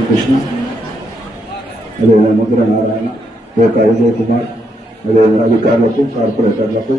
రామకృష్ణ, అదేవిధంగా ముద్ర నారాయణ, రేఖ విజయ్ కుమార్, అదేవిధంగా అధికారులకు, కార్పొరేటర్లకు,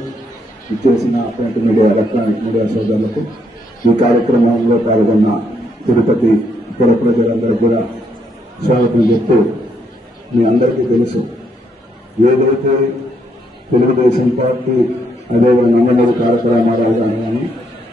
ఇచ్చేసిన ప్రింట్ మీడియా, ఎలక్ట్రానిక్ మీడియా సోదరులకు, ఈ కార్యక్రమంలో పాల్గొన్న తిరుపతి పుర ప్రజలందరూ కూడా స్వాగతం చెప్తూ, మీ అందరికీ తెలుసు ఏదైతే తెలుగుదేశం పార్టీ అదేవిధంగా నందమూరి తారక రామారావు గారు కానీ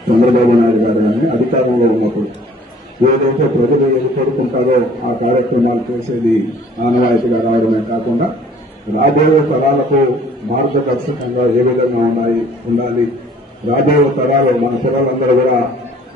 చంద్రబాబు నాయుడు గారు కానీ అధికారంలో ఉన్నప్పుడు ఏదైతే ప్రజలు ఏది కోరుకుంటారో ఆ కార్యక్రమాలు చేసేది ఆనవాయితీగా రావడమే కాకుండా రాబోయే తరాలకు మార్గదర్శకంగా ఏ విధంగా ఉండాలి, రాబోయే తరాలు మన పిల్లలందరూ కూడా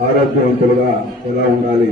ఆరోగ్యవంతులుగా ఎలా ఉండాలి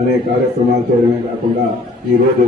అనే కార్యక్రమాలు చేయడమే కాకుండా ఈరోజు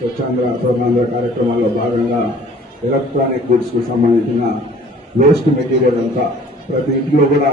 స్వచ్ఛాంధ్ర స్వర్ణాంధ్ర కార్యక్రమాల్లో భాగంగా ఎలక్ట్రానిక్ గుడ్స్ కు సంబంధించిన వేస్ట్ మెటీరియల్ అంతా ప్రతి ఇంట్లో కూడా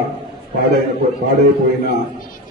పాడైపోయిన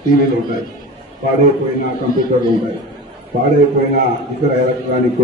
టీవీలు ఉంటాయి, పాడైపోయిన కంప్యూటర్లు ఉంటాయి, పాడైపోయిన ఇతర ఎలక్ట్రానిక్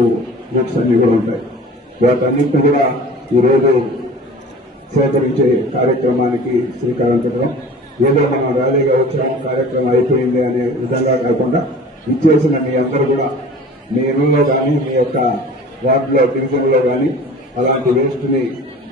గుడ్స్ అన్ని కూడా ఉంటాయి. వాటన్నింటినీ కూడా ఈరోజు సేకరించే కార్యక్రమానికి శ్రీకారం చుట్టడం, ఏదో మనం ర్యాలీగా వచ్చాము కార్యక్రమం అయిపోయింది అనే విధంగా కాకుండా ఇచ్చేసిన మీ అందరూ కూడా మీ ఇళ్లలో కానీ మీ యొక్క వార్డులో డివిజన్లో కానీ అలాంటి వేస్ట్ ని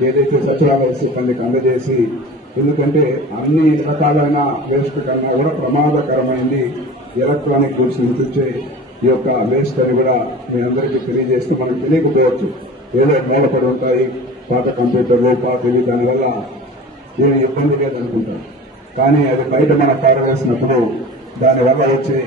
ఏదైతే సచివాలయ సిబ్బందికి అందజేసి, ఎందుకంటే అన్ని రకాలైన వేస్ట్ కన్నా కూడా ప్రమాదకరమైంది ఎలక్ట్రానిక్ గుడ్స్ నింపించే ఈ యొక్క వేస్ట్ అని కూడా మీ అందరికీ తెలియజేస్తూ, మనకు తెలియకపోవచ్చు ఏదో మూలపడి ఉంటాయి పాత కంప్యూటర్లు పాతవి, దానివల్ల ఏమి ఇబ్బంది లేదనుకుంటారు. కానీ అది బయట మనం పారవేసినప్పుడు దానివల్ల వచ్చే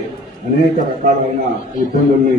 అనేక రకాలైన ఇబ్బందుల్ని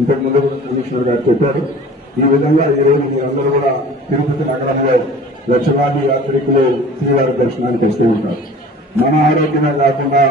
ఇంతకుముందు కమిషనర్ గారు చెప్పారు. ఈ విధంగా ఈ రోజు మీరందరూ కూడా తిరుపతి నగరంలో లక్షలాది యాత్రికులు శ్రీవారి దర్శనానికి వస్తూ ఉంటారు. మన ఆరోగ్యమే కాకుండా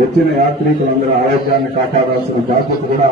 వచ్చిన యాత్రికులందరూ ఆరోగ్యాన్ని కాపాడాల్సిన బాధ్యత కూడా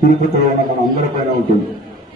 తిరుపతిలో ఉన్న మన అందరిపైన ఉంటుంది.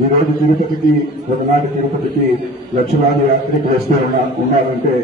ఈ రోజు తిరుపతికి, ఒకనాటి తిరుపతికి లక్షలాది యాత్రికులు వస్తూ ఉన్నారంటే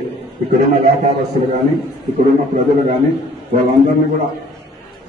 ఇక్కడున్న వ్యాపారస్తులు కానీ ఇక్కడున్న ప్రజలు కానీ వాళ్ళందరినీ కూడా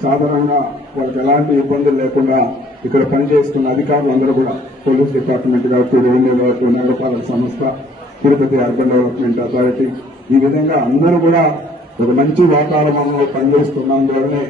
సాధారణంగా వాళ్ళకి ఎలాంటి ఇబ్బందులు లేకుండా ఇక్కడ పనిచేస్తున్న అధికారులందరూ కూడా పోలీస్ డిపార్ట్మెంట్ కావచ్చు, రెవెన్యూ కావచ్చు, నగరపాలక సంస్థ, తిరుపతి అర్బన్ డెవలప్మెంట్ అథారిటీ, ఈ విధంగా అందరూ కూడా ఒక మంచి వాతావరణంలో పనిచేస్తున్నందువల్లనే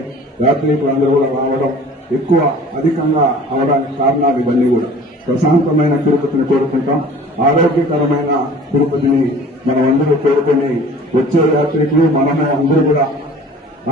యాత్రికులందరూ కూడా రావడం ఎక్కువ అధికంగా అవడానికి కారణాలు ఇవన్నీ కూడా. ప్రశాంతమైన తిరుపతిని కోరుకుంటాం, ఆరోగ్యకరమైన తిరుపతిని మనం అందరూ కోరుకుని వచ్చే యాత్రికులు మనమే అందరూ కూడా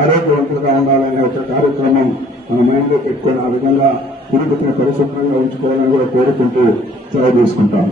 ఆరోగ్యవంతులుగా ఉండాలనే ఒక కార్యక్రమం మన మైండ్లో పెట్టుకుని ఆ విధంగా తిరుపతిని పరిశుభ్రంగా ఉంచుకోవాలని కూడా కోరుకుంటూ సెలవు తీసుకుంటాం.